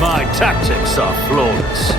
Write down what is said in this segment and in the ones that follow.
My tactics are flawless.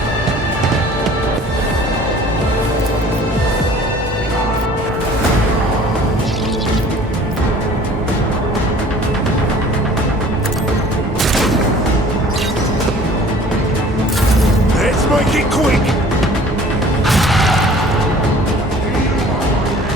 Let's make it quick!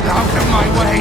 Out of my way!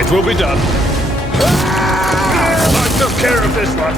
It will be done. I took care of this one.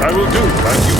I will do like you.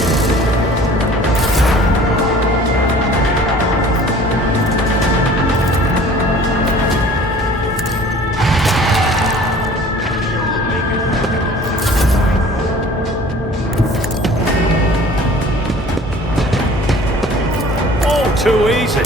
Too easy.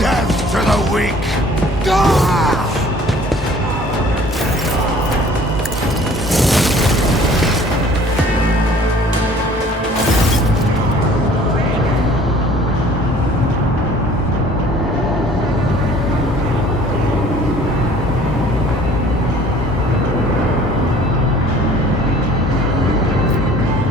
Death to the weak! Ah!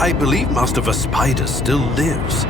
I believe Master Vespider still lives.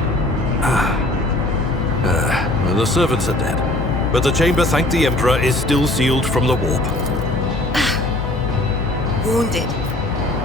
The servants are dead, but the chamber, thank the Emperor, is still sealed from the warp. Wounded.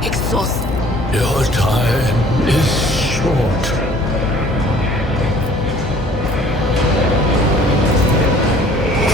Exhausted. Your time is short.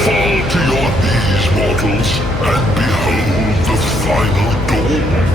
Fall to your knees, mortals, and behold the final dawn.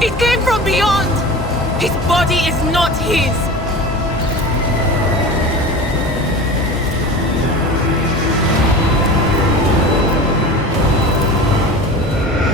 It came from beyond! His body is not his!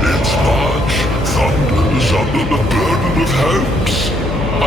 Its march thunders under the burden of hopes.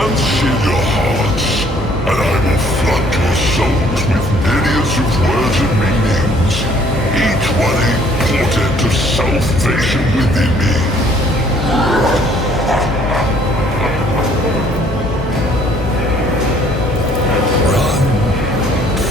Unseal your hearts, and I will flood your souls with myriads of words and meanings, each one a portent of salvation within me.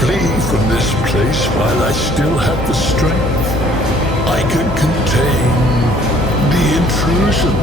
Flee from this place while I still have the strength. I can contain the intrusion,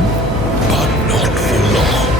but not for long.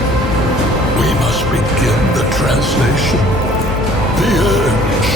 We must begin the translation. The urge.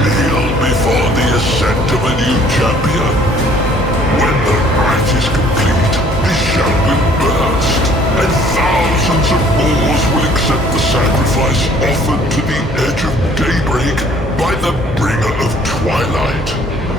Kneel before the ascent of a new champion. When the rite is complete, this shall be burst, and thousands of Moors will accept the sacrifice offered to the edge of daybreak by the bringer of twilight,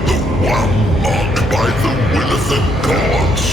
the one marked by the will of the gods.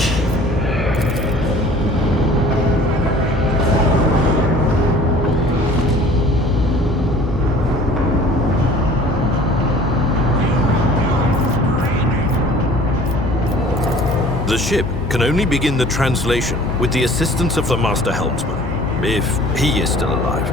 The ship can only begin the translation with the assistance of the Master Helmsman, if he is still alive.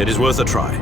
It is worth a try.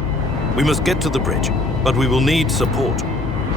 We must get to the bridge, but we will need support.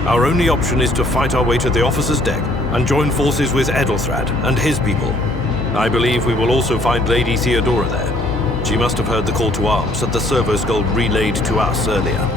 Our only option is to fight our way to the officer's deck and join forces with Edelthrad and his people. I believe we will also find Lady Theodora there. She must have heard the call to arms that the servo skull relayed to us earlier.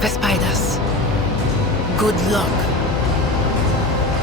Vespidas. Good luck.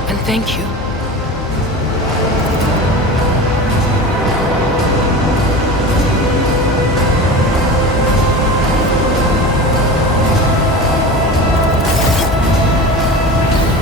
And thank you.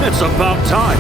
It's about time.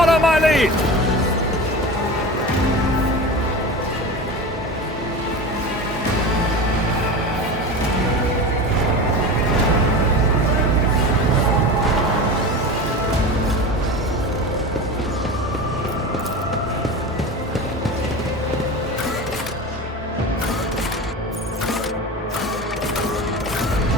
Follow my lead!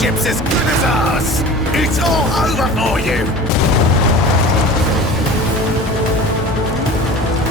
Ship's as good as ours! It's all over for you!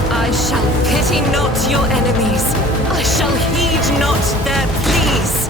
I shall pity not your enemies. I shall heed not their pleas.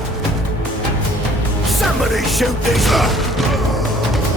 Somebody shoot these lot!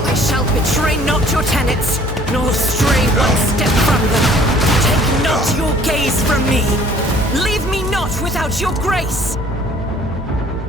I shall betray not your tenets, nor stray one step from them. Take not your gaze from me. Leave me not without your grace.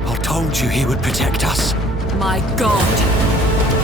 I told you he would protect us. My God,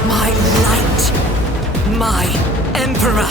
my light, my Emperor.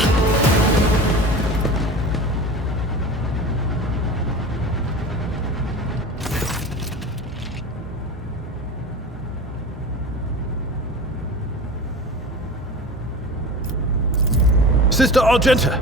Sister Argenta!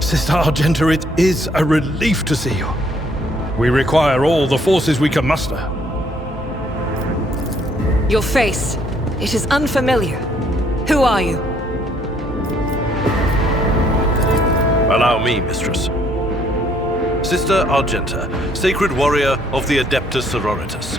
Sister Argenta, it is a relief to see you. We require all the forces we can muster. Your face, it is unfamiliar. Who are you? Allow me, mistress. Sister Argenta, sacred warrior of the Adeptus Sororitas.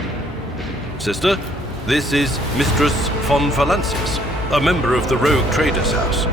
Sister, this is Mistress von Valancius, a member of the Rogue Traders House.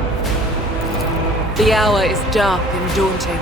The hour is dark and daunting.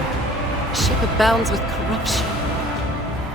The ship abounds with corruption.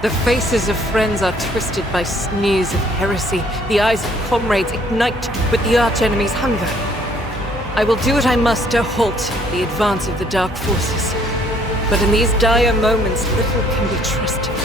The faces of friends are twisted by sneers of heresy. The eyes of comrades ignite with the arch-enemy's hunger. I will do what I must to halt the advance of the dark forces. But in these dire moments, little can be trusted.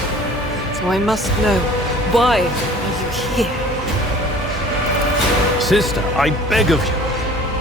So I must know, why are you here? Sister, I beg of you.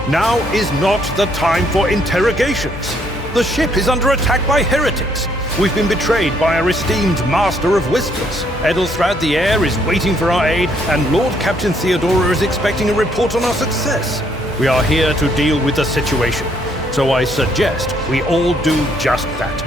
Now is not the time for interrogations. The ship is under attack by heretics. We've been betrayed by our esteemed Master of Whispers. Edelthrad the Heir is waiting for our aid, and Lord Captain Theodora is expecting a report on our success. We are here to deal with the situation, so I suggest we all do just that.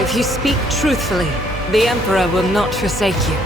If you speak truthfully, the Emperor will not forsake you.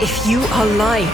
If you are lying,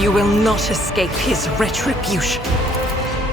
you will not escape his retribution.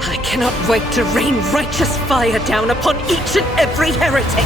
I cannot wait to rain righteous fire down upon each and every heretic!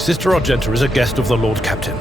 Sister Argenta is a guest of the Lord Captain.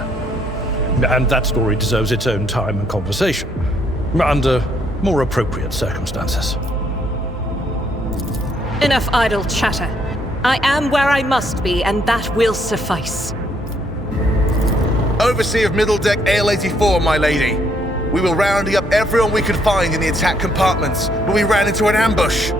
And that story deserves its own time and conversation, under more appropriate circumstances. Enough idle chatter. I am where I must be, and that will suffice. Overseer of Middle Deck AL-84, my lady. We were rounding up everyone we could find in the attack compartments when we ran into an ambush.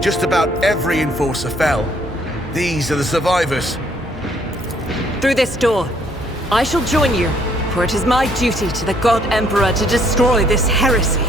Just about every enforcer fell. These are the survivors. Through this door. I shall join you, for it is my duty to the God Emperor to destroy this heresy.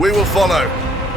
We will follow.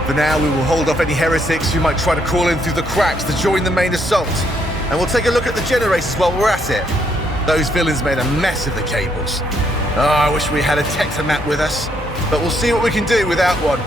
For now, we will hold off any heretics who might try to crawl in through the cracks to join the main assault. And we'll take a look at the generators while we're at it. Those villains made a mess of the cables. Oh, I wish we had a Tectomat with us, but we'll see what we can do without one.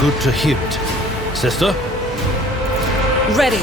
Good to hear it. Sister? Ready.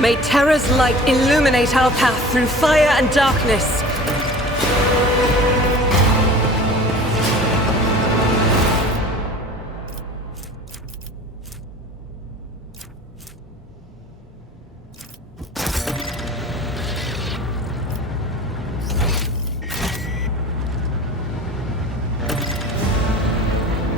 May Terra's light illuminate our path through fire and darkness.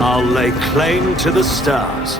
I'll lay claim to the stars.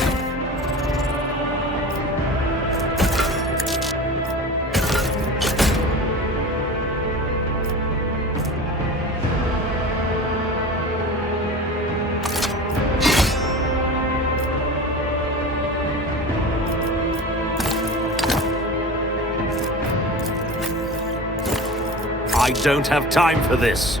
I don't have time for this.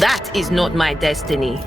That is not my destiny.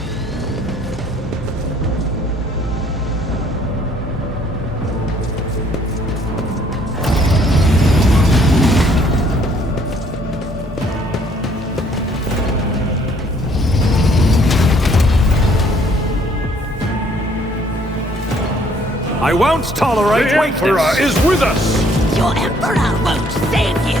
I won't tolerate The weakness. Emperor is with us! Your Emperor won't save you!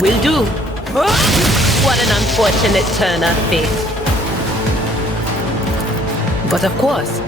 Will do. What an unfortunate turn of fate. But of course,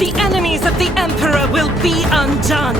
The enemies of the Emperor will be undone.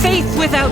Faith without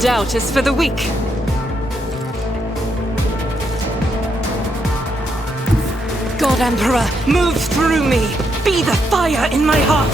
doubt is for the weak. God Emperor, move through me. Be the fire in my heart.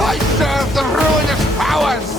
I serve the ruinous powers!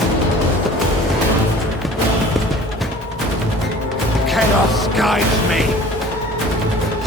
Chaos guides me!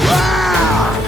Ah!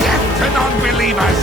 Death to non-believers!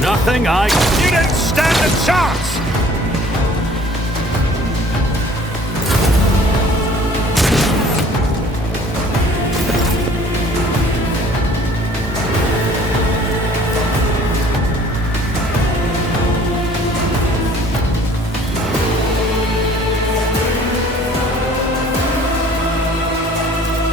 Nothing You didn't stand a chance!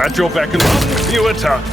At your beck and call, you attack.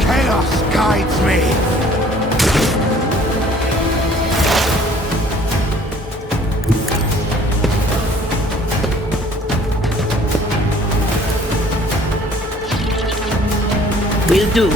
Chaos guides me. do.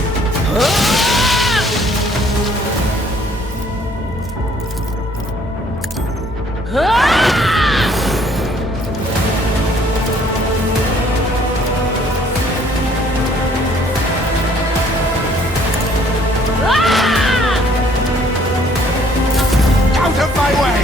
Out of my way!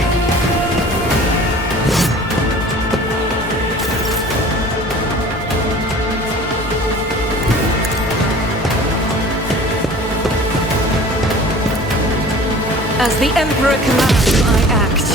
As the Emperor commands, I act.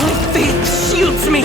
My faith shields me!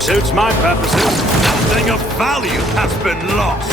Suits my purposes. Nothing of value has been lost.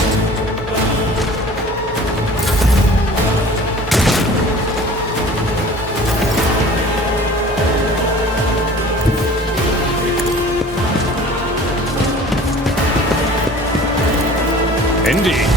Indeed.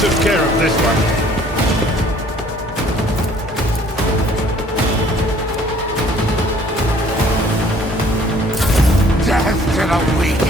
Took care of this one. Death to the weak!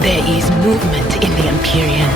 There is movement in the Empyrean.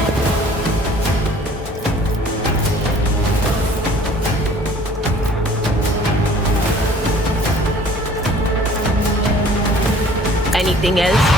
Anything else?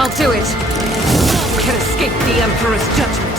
I'll do it. None can escape the Emperor's judgment.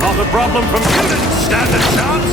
Not a problem from you. Didn't stand a chance.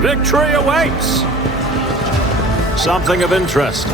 Victory awaits! Something of interest.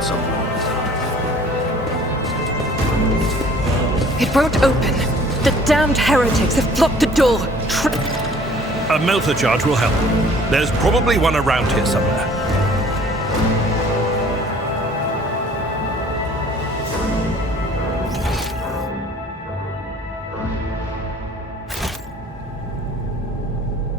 It's a... It won't open. The damned heretics have blocked the door. A melter charge will help. There's probably one around here somewhere.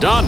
Done.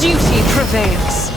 Duty prevails.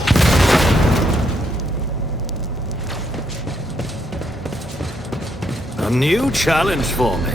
A new challenge for me.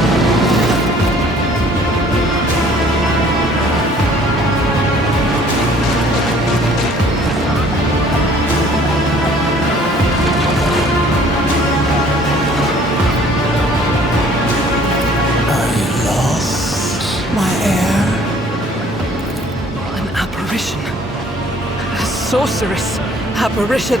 Sorceress, apparition,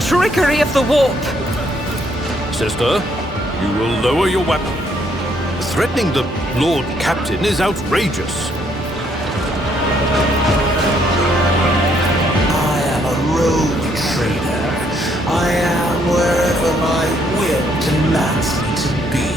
trickery of the warp. Sister, you will lower your weapon. Threatening the Lord Captain is outrageous. I am a rogue trader. I am wherever my will demands me to be.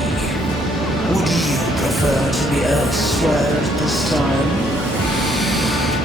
Would you prefer to be elsewhere at this time?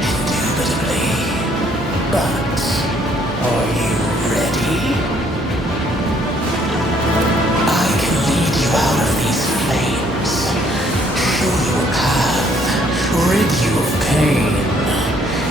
Indubitably. But, are you ready? I can lead you out of these flames, show you a path, rid you of pain,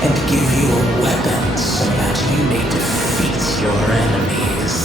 and give you a weapon so that you may defeat your enemies.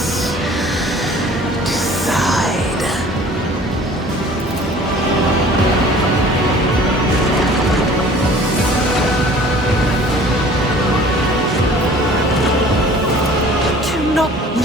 Decide.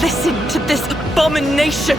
Listen to this abomination!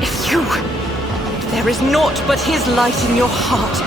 If there is naught but his light in your heart,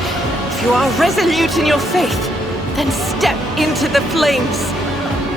if you are resolute in your faith, then step into the flames.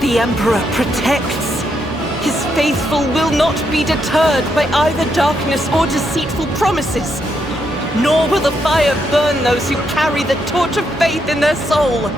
The Emperor protects. His faithful will not be deterred by either darkness or deceitful promises. Nor will the fire burn those who carry the torch of faith in their soul.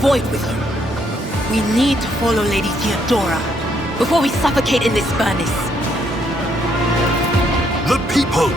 Void with you. We need to follow Lady Theodora before we suffocate in this furnace. The people!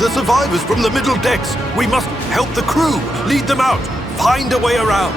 The survivors from the middle decks! We must help the crew! Lead them out! Find a way around!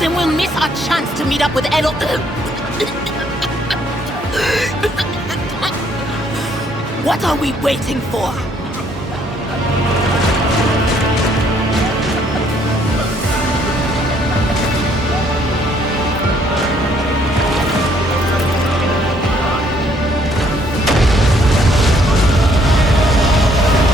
Then we'll miss our chance to meet up with Elo... What are we waiting for?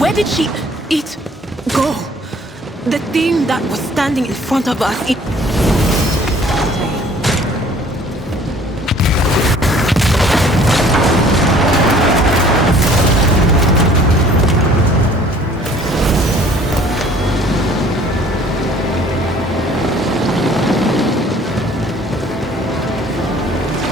Where did it go? The thing that was standing in front of us,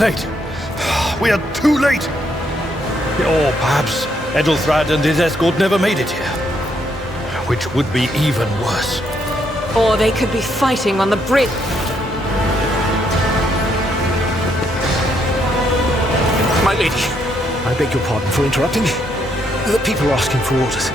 late. We are too late. Or perhaps Edelthrad and his escort never made it here. Which would be even worse. Or they could be fighting on the bridge. My lady, I beg your pardon for interrupting. The people are asking for orders.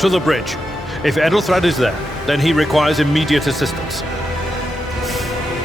To the bridge. If Edelthrad is there, then he requires immediate assistance.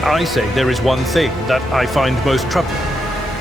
I say there is one thing that I find most troubling.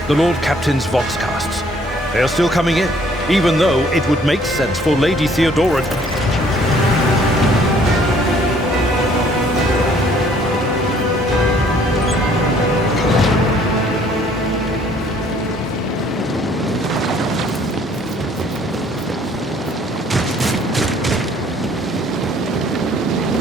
The Lord Captain's voxcasts. They are still coming in, even though it would make sense for Lady Theodora to...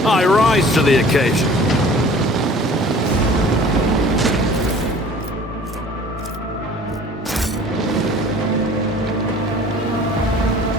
I rise to the occasion.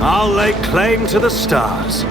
I'll lay claim to the stars.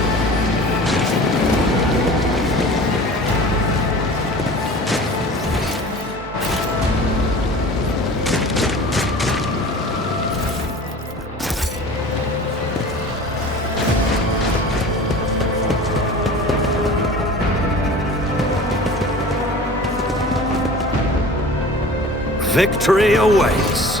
Victory awaits.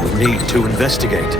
We need to investigate.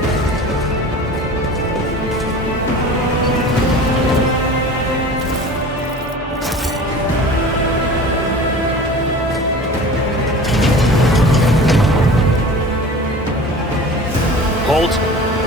Halt!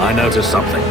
I noticed something.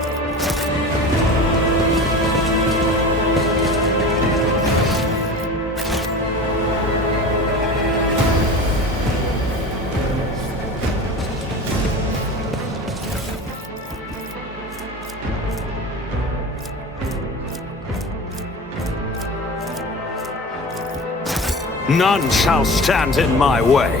None shall stand in my way.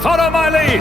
Follow my lead!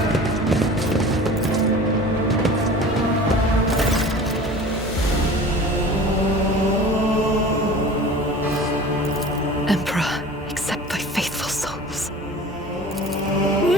Emperor, accept thy faithful souls.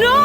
No!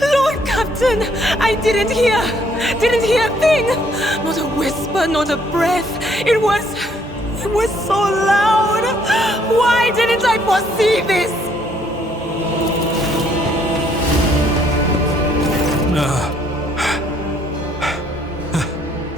Lord Captain, I didn't hear a thing. Not a whisper, not a breath. It was so loud. Why didn't I foresee this?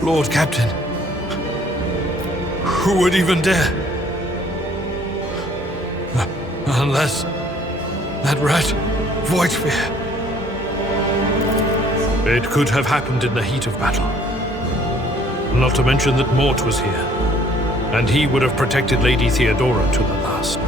Lord Captain, who would even dare? Unless that rat, Voidsphere. It could have happened in the heat of battle. Not to mention that Mort was here, and he would have protected Lady Theodora to the last.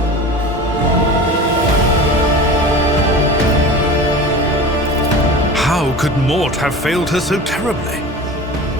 How could Mort have failed her so terribly?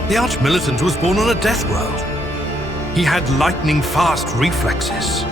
The Archmilitant was born on a death world. He had lightning-fast reflexes.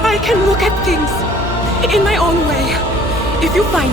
I can look at things in my own way. If you find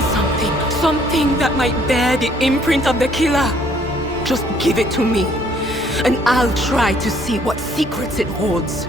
something that might bear the imprint of the killer, just give it to me, and I'll try to see what secrets it holds.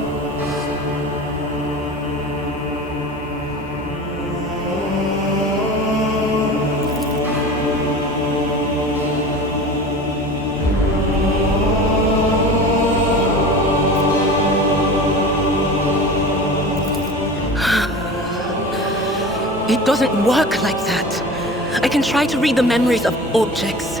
doesn't work like that. I can try to read the memories of objects,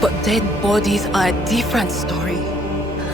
but dead bodies are a different story.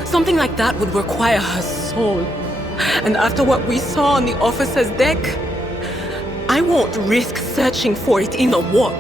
Something like that would require her soul. And after what we saw on the officer's deck, I won't risk searching for it in a warp.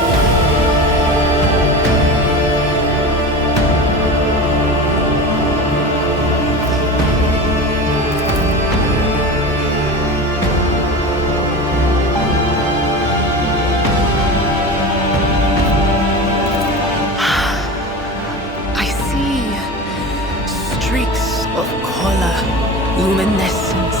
Luminescence,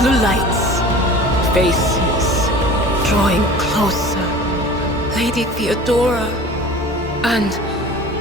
blue lights, faces, drawing closer. Lady Theodora, and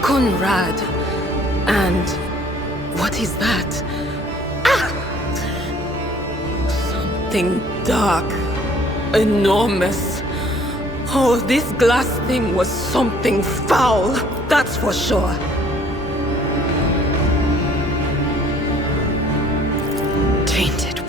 Conrad, and what is that? Ah! Something dark, enormous. Oh, this glass thing was something foul, that's for sure.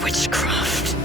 Witchcraft.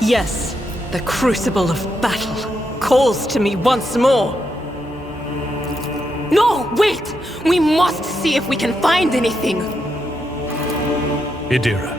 Yes, the crucible of battle calls to me once more. No, wait! We must see if we can find anything. Idira,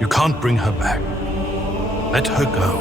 you can't bring her back. Let her go.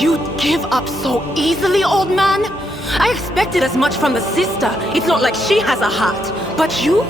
You'd give up so easily, old man? I expected as much from the sister. It's not like she has a heart. But you?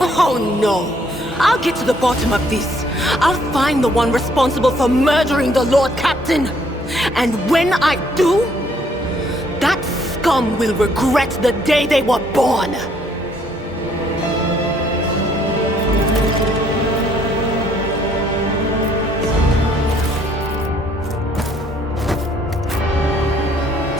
Oh no. I'll get to the bottom of this. I'll find the one responsible for murdering the Lord Captain. And when I do, that scum will regret the day they were born.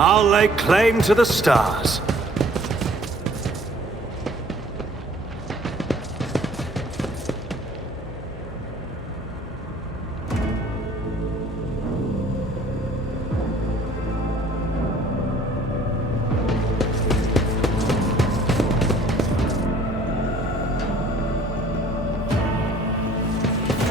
I'll lay claim to the stars.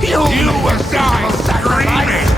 You will die screaming!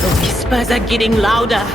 The whispers are getting louder.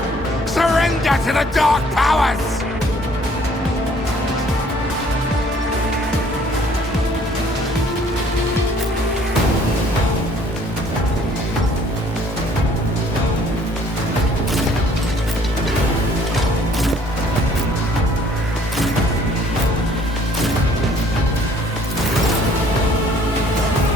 Surrender to the dark powers!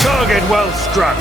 Target well struck.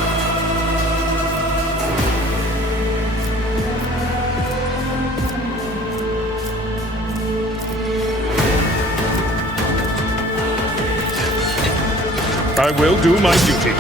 I will do my duty.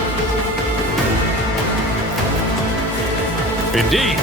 Indeed.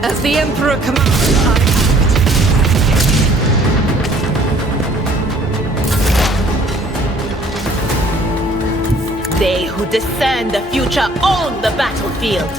As the Emperor commands, I act. They who discern the future own the battlefield.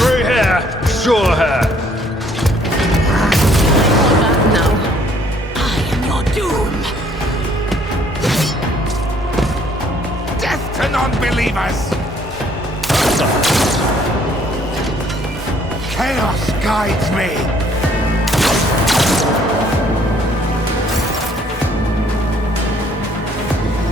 Free hair, sure hair. Now, I am your doom. Death to non-believers! Chaos guides me!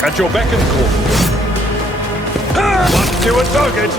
At your beck and call. One to a target.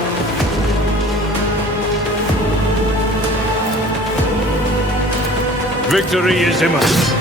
Victory is imminent.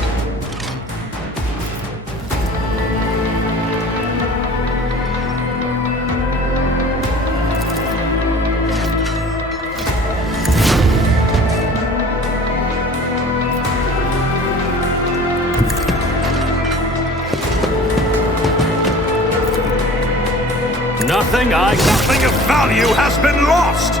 Nothing of value has been lost!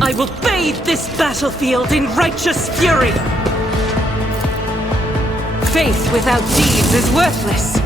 I will bathe this battlefield in righteous fury! Faith without deeds is worthless.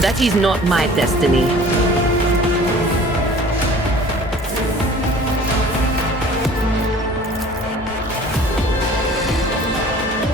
That is not my destiny.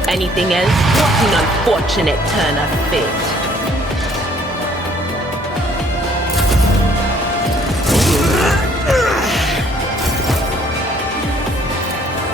Anything else? What an unfortunate turn of fate.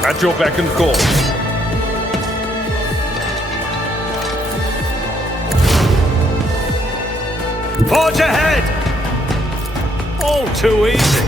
At your beck and call. Forge ahead! All too easy.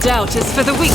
Doubt is for the weak.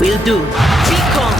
Will do. Be calm.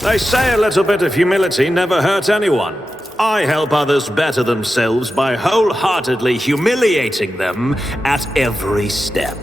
They say a little bit of humility never hurt anyone. I help others better themselves by wholeheartedly humiliating them at every step.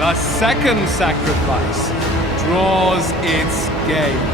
The second sacrifice draws its gaze.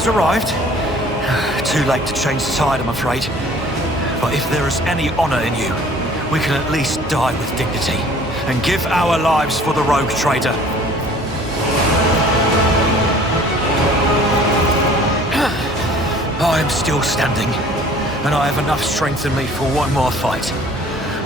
has arrived. Too late to change the tide, I'm afraid. But if there is any honor in you, we can at least die with dignity and give our lives for the rogue trader. I am still standing, and I have enough strength in me for one more fight.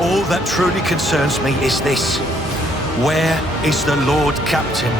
All that truly concerns me is this. Where is the Lord Captain?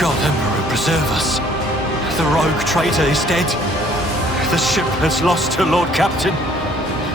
God Emperor, preserve us. The rogue traitor is dead. The ship has lost her Lord Captain,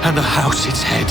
and the house its head.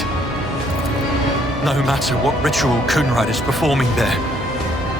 No matter what ritual Kunrad is performing there,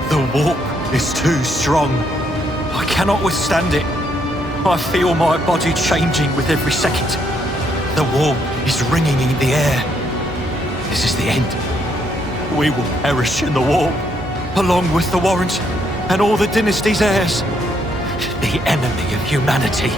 the warp is too strong. I cannot withstand it. I feel my body changing with every second. The warp is ringing in the air. This is the end. We will perish in the warp, along with the Warrant and all the dynasty's heirs. The enemy of humanity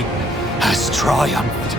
has triumphed.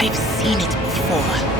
I've seen it before.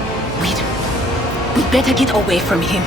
We'd better get away from him.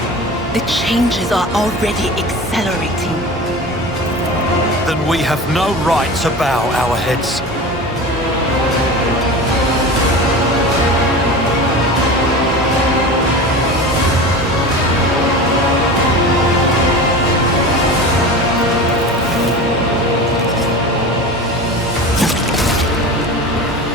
The changes are already accelerating. Then we have no right to bow our heads.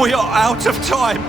We are out of time!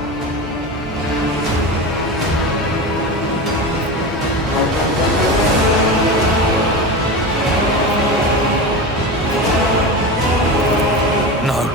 No.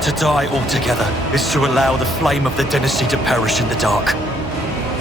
To die altogether is to allow the flame of the dynasty to perish in the dark.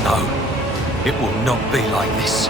No. It will not be like this.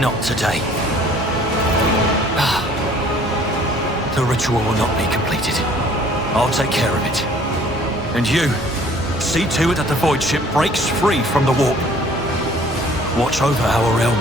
Not today. The ritual will not be completed. I'll take care of it. And you, see to it that the Void Ship breaks free from the warp. Watch over our realm.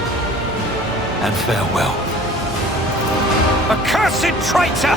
And farewell. Accursed traitor!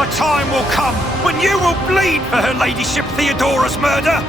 A time will come when you will bleed for her ladyship Theodora's murder!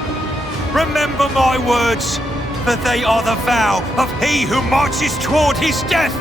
Remember my words, for they are the vow of he who marches toward his death!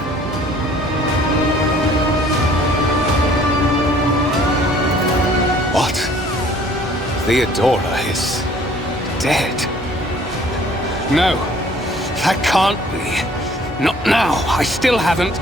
What? Theodora is dead. No, that can't be. Not now. I still haven't.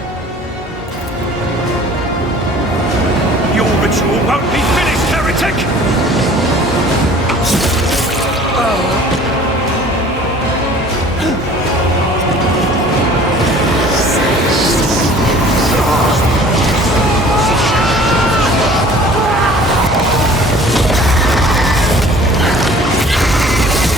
Your ritual won't be finished, heretic!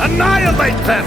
Annihilate them!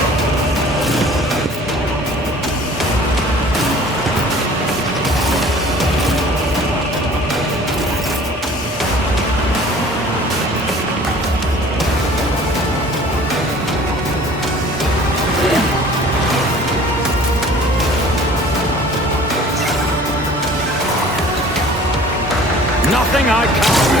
Nothing I can't do.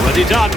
Already done.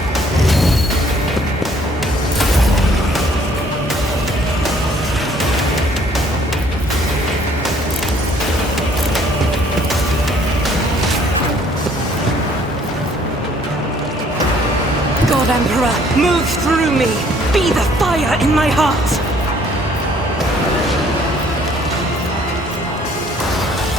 God, Emperor, move through me! Be the fire in my heart!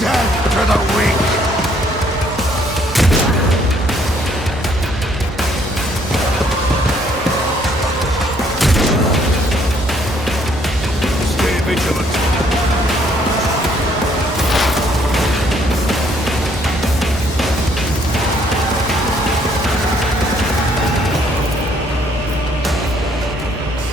Death to the weak!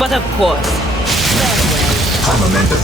But of course. Armamentum.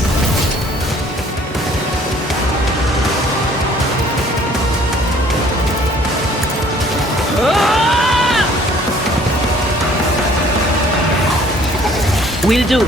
Will do.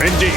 Indeed.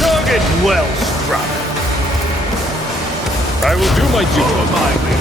Target well struck. I will do my duty. Follow my lead.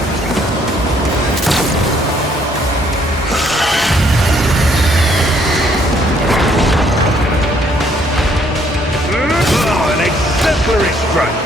An exemplary strike.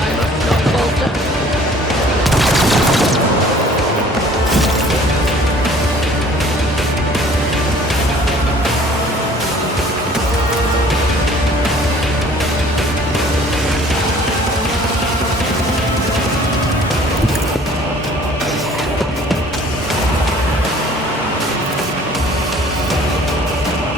I must not falter.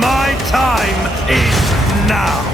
My time is now!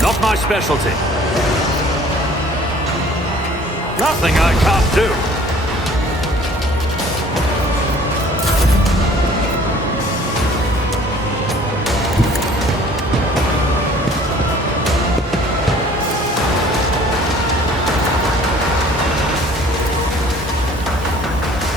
Not my specialty. Nothing I can't do.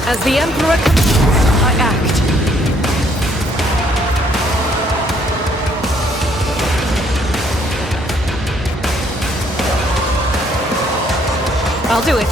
As the Emperor commands, I act. I'll do it.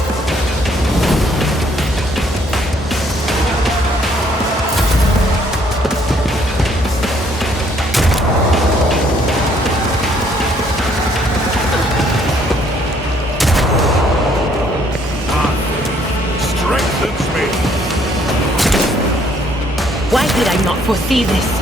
Why did I not foresee this?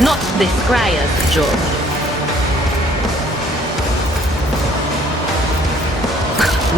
Not the Scryer's job.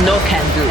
No can do.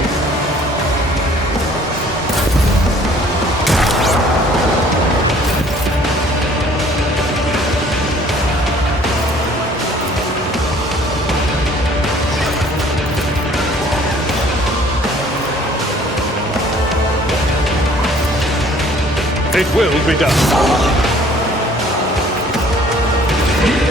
It will be done.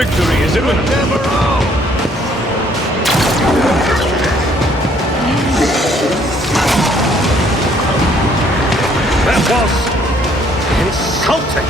Victory is imminent. That was insulting.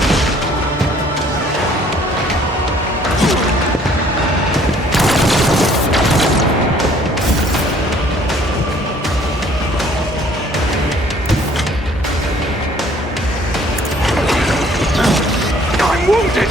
I'm wounded.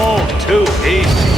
All too easy.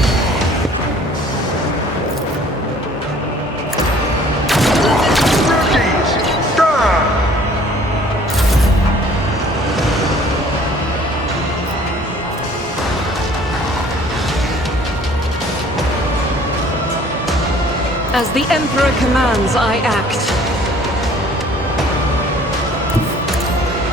As the Emperor commands, I act.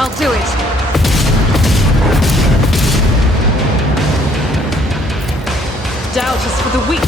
I'll do it. Doubt is for the weak.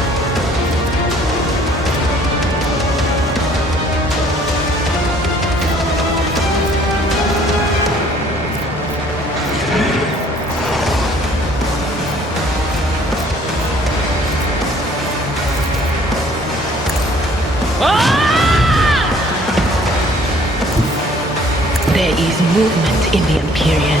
There is movement in the Empyrean.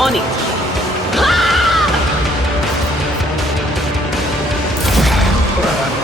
On it.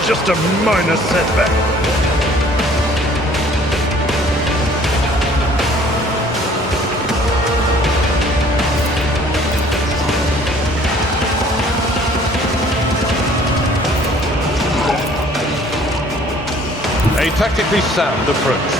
Just a minor setback. A tactically sound approach.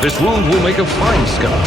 This wound will make a fine scar.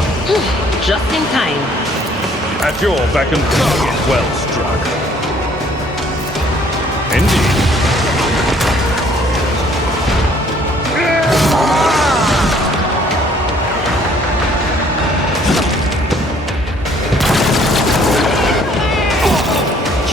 Just in time. At your beck and call. Well struck. Indeed.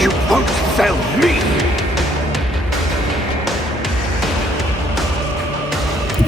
You won't fail me!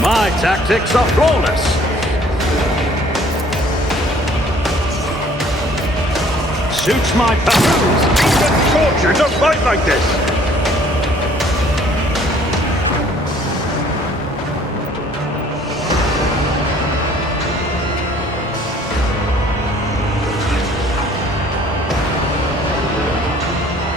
My tactics are flawless. Suits my purpose. Even torture don't fight like this.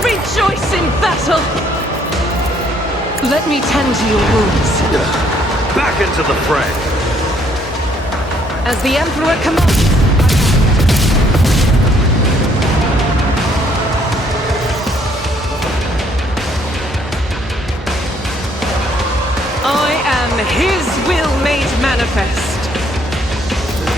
Rejoice in battle! Let me tend to your wounds. Back into the fray. As the Emperor commands. I am his will made manifest.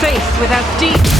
Faith without deeds.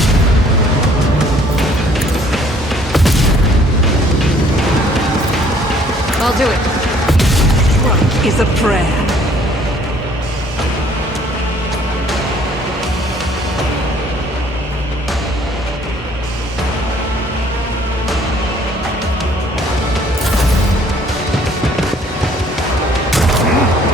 I'll do it. Strike is a prayer.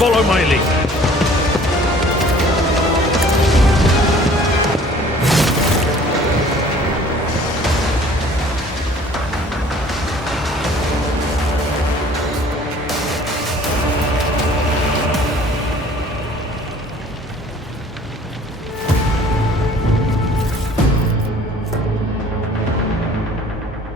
Follow my lead.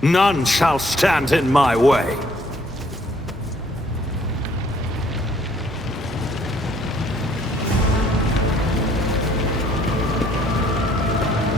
None shall stand in my way.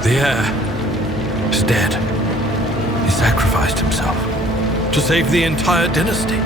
The heir is dead. He sacrificed himself to save the entire dynasty.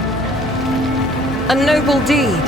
A noble deed.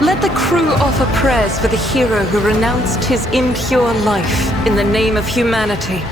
Let the crew offer prayers for the hero who renounced his impure life in the name of humanity.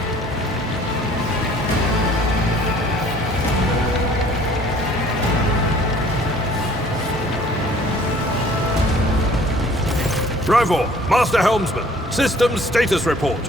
Rivor, Master Helmsman, systems status report.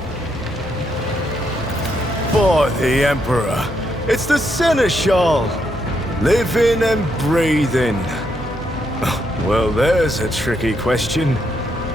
By the Emperor, it's the Seneschal, living and breathing. Well, there's a tricky question.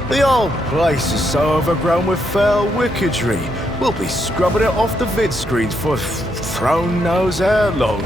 The old place is so overgrown with foul wickedry, we'll be scrubbing it off the vid screens for throne knows how long.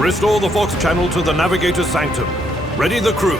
Restore the Vox channel to the Navigator's Sanctum. Ready the crew.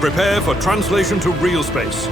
Prepare for translation to real space.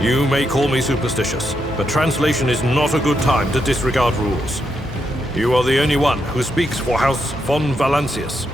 You may call me superstitious, but translation is not a good time to disregard rules. You are the only one who speaks for House von Valancius.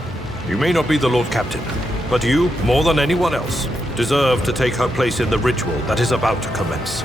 You may not be the Lord Captain, but you, more than anyone else, deserve to take her place in the ritual that is about to commence.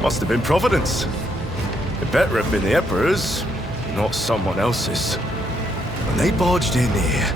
Must have been Providence. It better have been the Emperor's, not someone else's. When they barged in here,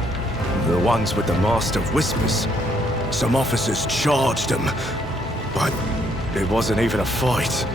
the ones with the Master of Whispers, some officers charged them, but it wasn't even a fight.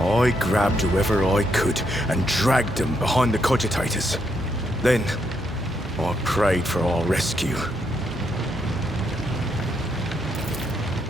I grabbed whoever I could and dragged them behind the cogitators. Then, I prayed for our rescue.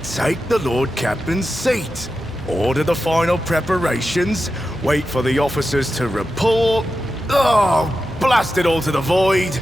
Take the Lord Captain's seat. Order the final preparations. Wait for the officers to report. Oh, blast it all to the void.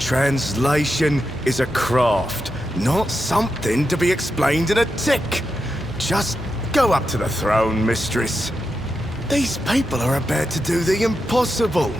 Translation is a craft, not something to be explained in a tick. Just go up to the throne, mistress. These people are about to do the impossible.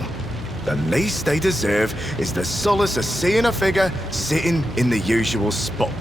The least they deserve is the solace of seeing a figure sitting in the usual spot.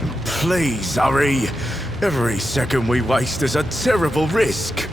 And please hurry. Every second we waste is a terrible risk.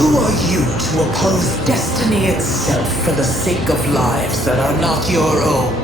Who are you to oppose destiny itself for the sake of lives that are not your own?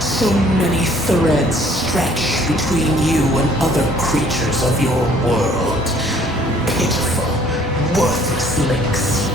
So many threads stretch between you and other creatures of your world. Pitiful, worthless links,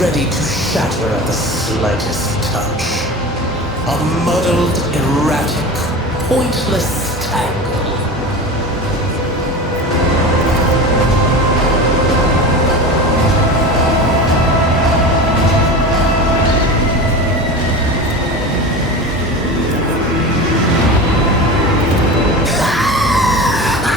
ready to shatter at the slightest touch. A muddled, erratic, pointless tangle.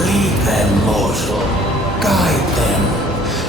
Lead them, mortal. Guide them.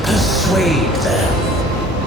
Persuade them.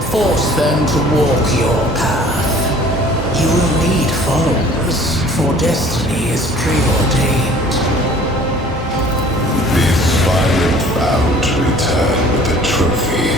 Force them to walk your path. You will need followers, for destiny is preordained. tyrant vowed to return with a trophy,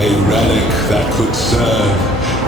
a relic that could serve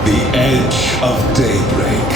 the edge of daybreak.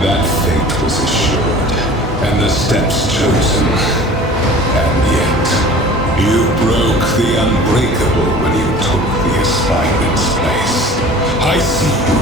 That fate was assured, and the steps chosen. And yet, you broke the unbreakable when you took the aspirant's place. I see you.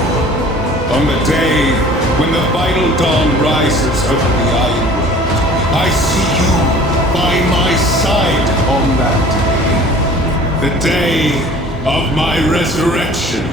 On the day when the final dawn rises over the iron world, I see you by my side on that day. The day of my resurrection.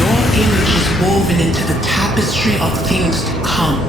Your image is woven into the tapestry of things to come.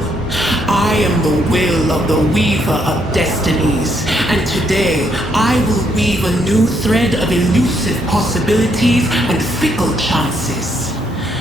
I am the will of the weaver of destinies, and today I will weave a new thread of elusive possibilities and fickle chances.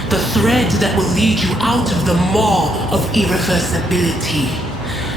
The thread that will lead you out of the maw of irreversibility.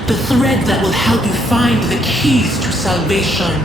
The thread that will help you find the keys to salvation.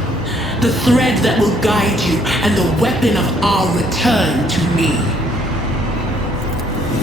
The thread that will guide you and the weapon of our return to me.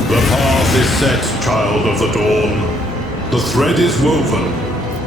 The path is set, child of the dawn. The thread is woven.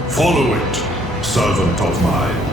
Follow it, servant of mine.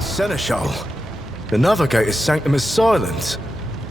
Seneschal, the Navigator's sanctum is silent.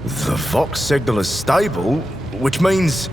The Vox signal is stable, which means...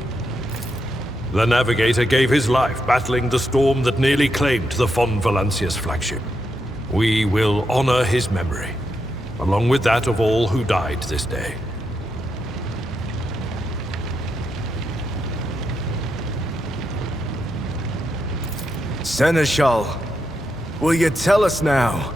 The Navigator gave his life battling the storm that nearly claimed the Von Valancius flagship. We will honor his memory, along with that of all who died this day. Seneschal, will you tell us now?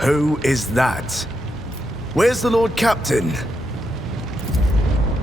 Who is that? Where's the Lord Captain?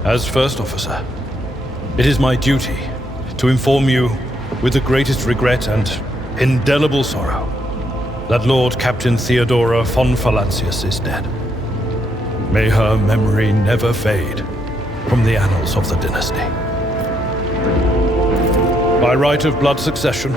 As First Officer, it is my duty to inform you with the greatest regret and indelible sorrow that Lord Captain Theodora von Valancius is dead. May her memory never fade from the annals of the dynasty. By right of blood succession,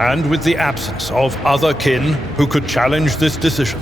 and with the absence of other kin who could challenge this decision,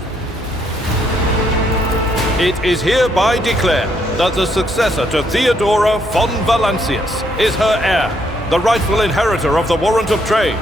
it is hereby declared that the successor to Theodora von Valancius is her heir, the rightful inheritor of the warrant of trade,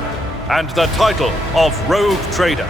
and the title of Rogue Trader.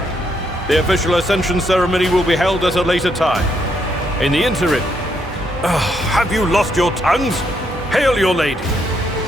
The official ascension ceremony will be held at a later time. In the interim, have you lost your tongues? Hail your lady.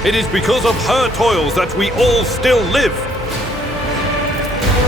It is because of her toils that we all still live.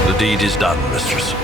The deed is done, mistress.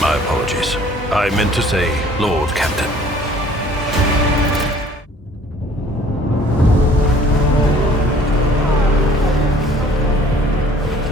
My apologies. I meant to say Lord Captain.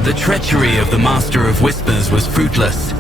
The treachery of the Master of Whispers was fruitless,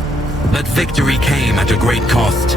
but victory came at a great cost.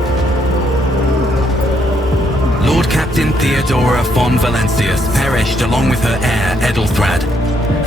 Lord Captain Theodora von Valancius perished along with her heir Edelthrad,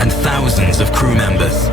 and thousands of crew members.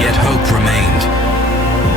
Yet hope remained,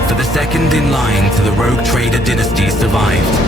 for the second in line to the Rogue Trader dynasty survived,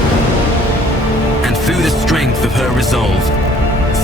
and through the strength of her resolve,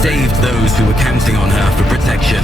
saved those who were counting on her for protection.